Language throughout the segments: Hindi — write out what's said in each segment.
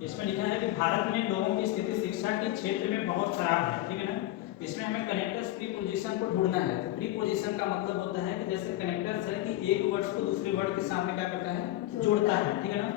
इसमें लिखा है कि भारत में लोगों की स्थिति शिक्षा के क्षेत्र में बहुत खराब है, ठीक है ना। इसमें हमें कनेक्टर्स प्रीपोजिशन को ढूंढना है। तो प्रीपोजिशन का मतलब होता है कि जैसे कनेक्टर्स है कि एक वर्ड को दूसरे वर्ड के सामने क्या करता है, जोड़ता है, ठीक है ना।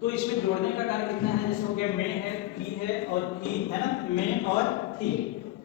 तो इसमें जोड़ने का कार्य कितना है, जैसे हो गया में है, थी है और थी है ना, में और थी।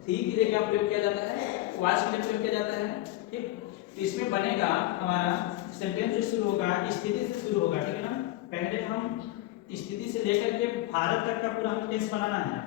थी के लिए क्या प्रयोग किया जाता है, वाज के लिए प्रयोग किया जाता है, ठीक। तो इसमें बनेगा हमारा सेंटेंस जो शुरू होगा स्थिति से शुरू होगा, ठीक है ना। पहले हम स्थिति से लेकर के भारत तक का पूरा हमें टेंस बनाना है।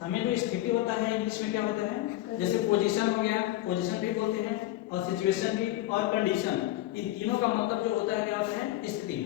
हमें जो स्थिति होता है इंग्लिश में क्या होता है, जैसे पोजीशन हो गया, पोजीशन भी बोलते हैं, और सिचुएशन भी और कंडीशन, इन तीनों का मतलब जो होता है क्या होता है, स्थिति।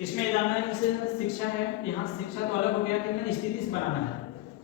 इसमें जानना है जैसे शिक्षा है, यहाँ शिक्षा तो अलग हो गया, लेकिन स्थिति से बनाना है।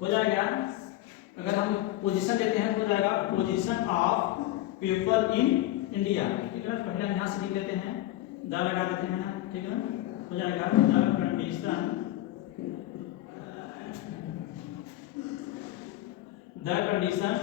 हो जाएगा अगर हम पोजीशन लेते हैं तो हो जाएगा position of people in India, ठीक है ना। पहले हम यहाँ से लिख लेते हैं, द लगा देते हैं ना, ठीक है ना। हो जाएगा द कंडीशन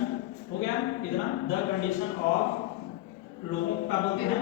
हो गया कितना, द कंडीशन ऑफ लोगों का बोलते हैं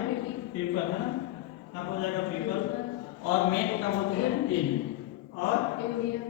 पीपल, है ना। यहाँ हो जाएगा पीपल, और में को क्या बोलते हैं, इन, और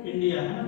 इंडिया, है ना,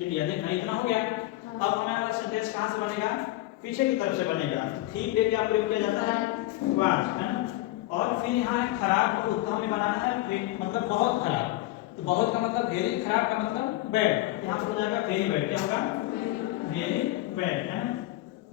इंडिया। देखना इतना हो गया। अब हमारा सेंटेंस कहाँ से बनेगा, पीछे की तरफ से बनेगा। ठीक है, क्या प्रयोग किया जाता है, वाज, है ना। और फिर यहाँ खराब और उत्तम में बनाना है, मतलब बहुत खराब। तो बहुत का मतलब वेरी, खराब का मतलब बैड। यहाँ पर हो जाएगा वेरी बैड, क्या होगा, वेरी बैड, है ना,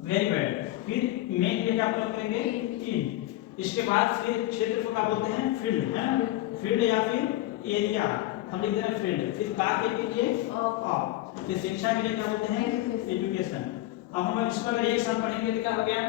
वेरी बैड। फिर में के लिए क्या प्रयोग करेंगे, इन। इसके बाद फिर क्षेत्र को क्या बोलते हैं, फील्ड, है ना, फील्ड या फिर एरिया, हम लिख देना फील्ड। फिर का के लिए ऑफ, फिर शिक्षा के लिए क्या बोलते हैं, एजुकेशन। अब हम इसको अगर एक साथ पढ़ेंगे तो क्या हो गया,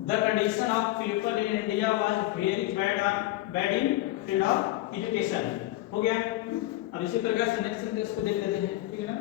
the condition of people in India was very bad in field of education, हो गया। अब इसी प्रकार से नेक्स्ट सेंटेंस को देख लेते हैं, ठीक है ना।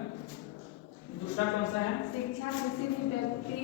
दूसरा कौन सा है, शिक्षा किसी भी व्यक्ति,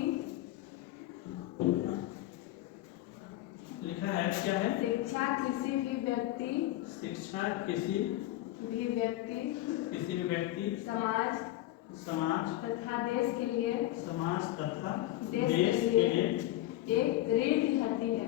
लिखा है क्या है, शिक्षा किसी भी व्यक्ति, शिक्षा किसी भी व्यक्ति, किसी भी व्यक्ति, समाज तथा देश के लिए, समाज तथा देश देश के के लिए लिए एक रीढ़ की हड्डी है।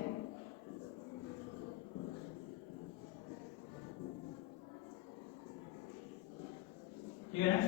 ठीक है ना।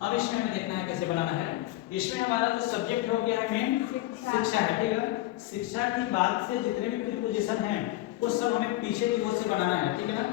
अब इसमें हमें देखना है कैसे बनाना है। इसमें हमारा जो सब्जेक्ट हो गया है मेन शिक्षा है, ठीक है। शिक्षा की बात से जितने भी प्रीपोजिशन हैं वो सब हमें पीछे की ओर से बनाना है, ठीक है ना।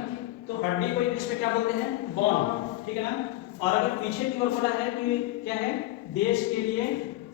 तो हड्डी को इंग्लिश में क्या बोलते हैं, बोन, ठीक है ना। और अगर पीछे की ओर बोला है कि क्या है, देश के लिए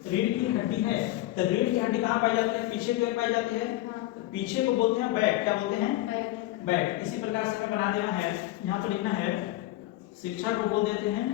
रीढ़ की हड्डी है, तो रीढ़ की हड्डी कहाँ पाई जाती है, पीछे की ओर पाई जाती है। तो पीछे को बोलते हैं बैक, क्या बोलते हैं, बैक। इसी प्रकार से हमें बना देना है, यहाँ पर लिखना है शिक्षा को बोल देते हैं,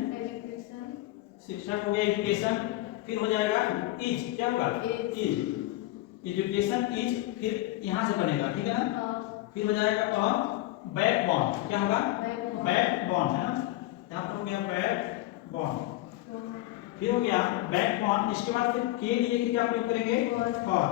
शिक्षा हो गया एजुकेशन। फिर हो जाएगा इज, क्या होगा, इज, एजुकेशन इज, फिर यहाँ से बनेगा, ठीक है ना। फिर हो जाएगा और बैक बॉन, क्या होगा, बैक बॉन, है ना। यहाँ पर हो गया बैक बॉन, फिर हो गया बैक बॉन। इसके बाद फिर के लिए क्या प्रयोग करेंगे, फॉर।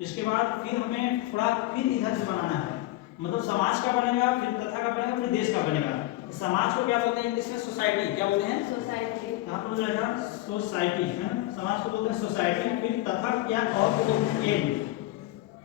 इसके बाद फिर हमें थोड़ा फिर इधर से बनाना है, मतलब समाज का बनेगा, फिर तथा का बनेगा, फिर देश का बनेगा। समाज को क्या बोलते हैं इंग्लिश में, सोसाइटी, क्या बोलते हैं, सोसाइटी। यहाँ पर हो जाएगा सोसाइटी, है ना। समाज को बोलते हैं सोसाइटी, फिर तथा या और को बोलते हैं एंड,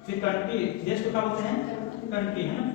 फिर कंट्री, देश को क्या बोलते हैं, कंट्री, है ना।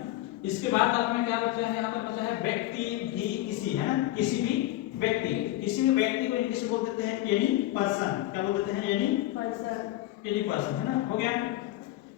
इसके बाद हमें क्या बचा है, यहाँ पर बचा है व्यक्ति भी किसी, है ना, किसी भी व्यक्ति। किसी भी व्यक्ति को इंग्लिश में बोल देते हैं एनी पर्सन, क्या बोल देते हैं, एनी पर्सन, है ना। हो गया।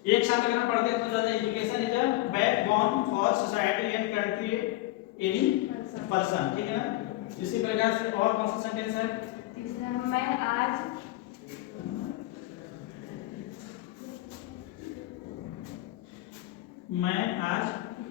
एक साथ अगर हम पढ़ते हैं तो ज्यादा education is a backbone for society and country any person, ठीक है ना। इसी प्रकार से और कौन सा सेंटेंस है, तीसरा, मैं आज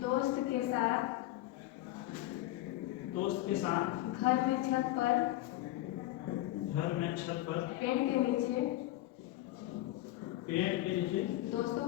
दोस्त के साथ घर में छत पर पेड़ के नीचे दोस्तों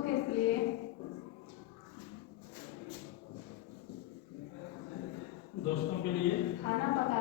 के लिए खाना पका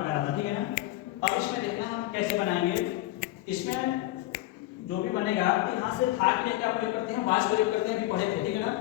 रहा था। ठीक है ना। अब इसमें देखना हम कैसे बनाएंगे। इसमें जो भी बनेगा यहाँ से था के लिए क्या प्रयोग करते हैं, वाज प्रयोग करते हैं, अभी पढ़े थे, ठीक है ना।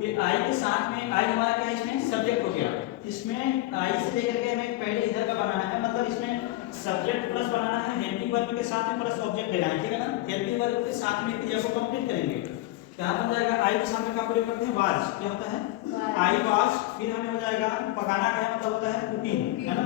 ये आई के साथ में, आई हमारा क्या है, इसमें सब्जेक्ट हो गया। इसमें आई से लेकर के हमें पहले इधर का बनाना है, मतलब इसमें सब्जेक्ट प्लस बनाना है, हेल्पिंग वर्ब के साथ में प्लस ऑब्जेक्ट लेना है, ठीक है ना। हेल्पिंग वर्ब के साथ में क्रिया को कंप्लीट करेंगे, यहाँ बन जाएगा आई के सामने का प्रयोग करते हैं वाज, क्या होता है आई वाज। फिर हमें हो जाएगा पकाना का मतलब होता है कुकिंग, है ना।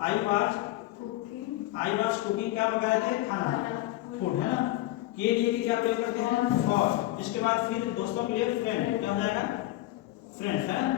आई वाज कुकिंग, क्या पका रहे थे, खाना, फूड, है ना। के लिए भी क्या प्रयोग करते हैं फॉर। इसके बाद फिर दोस्तों के लिए फ्रेंड, क्या हो जाएगा फ्रेंड्स, है ना।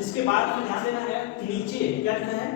इसके बाद फिर ध्यान देना है नीचे क्या लिखा है,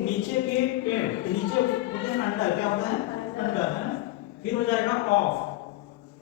नीचे के पेड़, नीचे होते हैं अंडर, क्या होता है अंडर, है ना। फिर हो जाएगा ऑफ,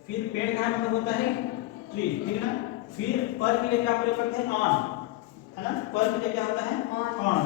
फिर पेड़ का मतलब होता है ट्री, ठीक है ना। फिर पर के लिए क्या प्रयोग करते हैं ऑन, है ना। पर के लिए क्या होता है ऑन।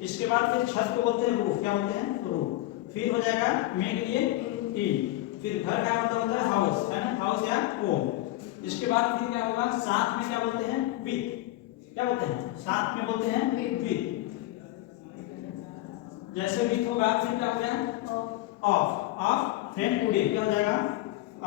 इसके बाद फिर छत को बोलते हैं रूफ, क्या बोलते हैं रूफ। फिर हो जाएगा मे के लिए टी। फिर घर का मतलब होता है हाउस, है ना, हाउस या होम। इसके बाद फिर क्या होगा, साथ में क्या बोलते हैं विथ, क्या बोलते हैं साथ में बोलते हैं विथ। जैसे विथ होगा फिर क्या हो गया ऑफ, ऑफ फ्रेंड टुडे, क्या हो जाएगा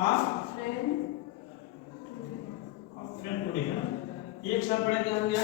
ऑफ फ्रेंड टुडे, है ना। एक शब्द पढ़ा क्या हो गया,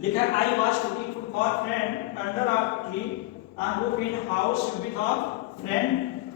लिखा है I was cooking food for friend under a tree and roof in house width of friend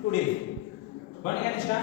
today. बन गया इसका।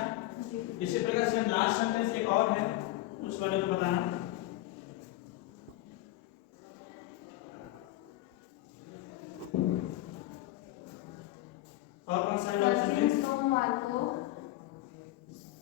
इसी प्रकार से लास्ट सेंटेंस एक और है, उस वाले को बताना। और कौन सा है सेंटेंस, सोमवार को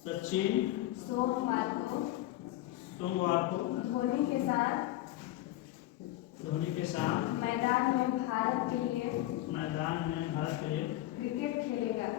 सचिन सोमवार को धोनी के साथ मैदान में भारत के लिए क्रिकेट खेलेगा।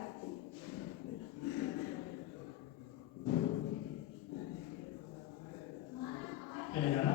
ना।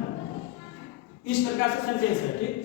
इस प्रकार से सेंटेंस है, ठीक।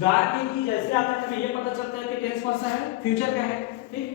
गा के की जैसे आता है हमें ये पता चलता है कि टेंस कौन सा है, फ्यूचर का है, ठीक।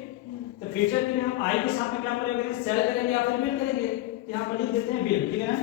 तो फ्यूचर के लिए हम आई के साथ में क्या प्रयोग करेंगे, सेल करेंगे या फिर विल करेंगे। यहाँ पर लिख देते हैं विल, ठीक है ना।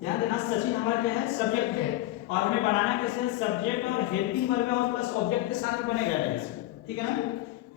ध्यान देना सचिन हमारा क्या है सब्जेक्ट है, और हमें बनाना कैसे है सब्जेक्ट और हेल्पिंग वर्ब और प्लस ऑब्जेक्ट के साथ में बनेगा टेंस, ठीक है ना।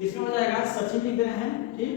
इसमें हो जाएगा सचिन लिख रहे हैं, ठीक,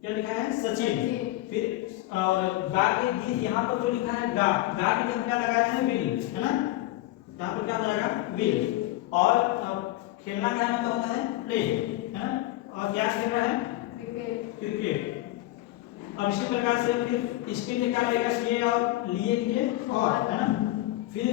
क्या लिखा है सचिन। फिर और गा के गीत यहाँ पर जो लिखा है गा, गा के हम क्या लगा रहे हैं विल, है ना। यहाँ पर क्या हो जाएगा विल। और खेलना क्या मतलब होता है प्ले, है ना। और क्या खेल रहा है क्रिकेट। अब इसी प्रकार से फिर इसके लिए क्या लगेगा, ये और लिए के लिए और, है ना। फिर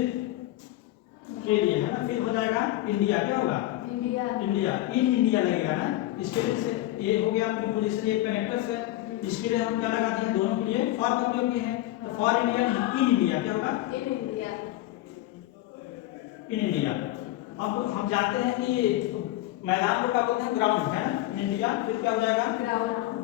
के लिए, है ना। फिर हो जाएगा इंडिया, क्या होगा इंडिया, इन इंडिया लगेगा ना। इसके लिए से ये हो गया प्रीपोजिशन, ये कनेक्टर्स है। इसके लिए हम क्या लगाते हैं, दोनों के लिए फॉर का प्रयोग किए हैं। तो फॉर इंडिया, इन इंडिया, क्या होगा इन इंडिया। अब हम जानते हैं कि मैदान को क्या बोलते हैं ग्राउंड, है ना, इन इंडिया। फिर क्या हो जाएगा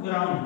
ग्राउंड,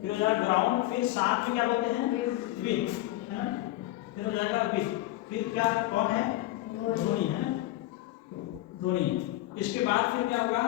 फिर हो जाएगा ग्राउंड। फिर साथ में क्या बोलते हैं विथ, है ना। फिर हो जाएगा विथ। फिर क्या कौन है धोनी, है ना, धोनी। इसके बाद फिर क्या होगा,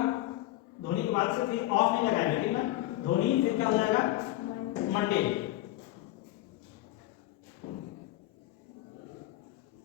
धोनी के बाद से फिर ऑफ नहीं लगाएंगे, ठीक है। धोनी फिर क्या हो जाएगा मंडे,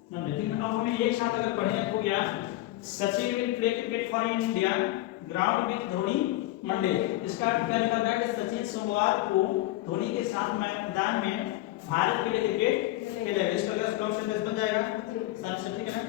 ठीक है। अब हमें एक साथ अगर पढ़ने हो गया Sachin will play cricket for India ground with Dhoni Monday. इसका क्या निकल रहा है कि सचिन सोमवार को धोनी के साथ मैदान में भारत के लिए क्रिकेट खेलेगा। इस प्रकार से सेंटेंस बन जाएगा, ठीक है ना।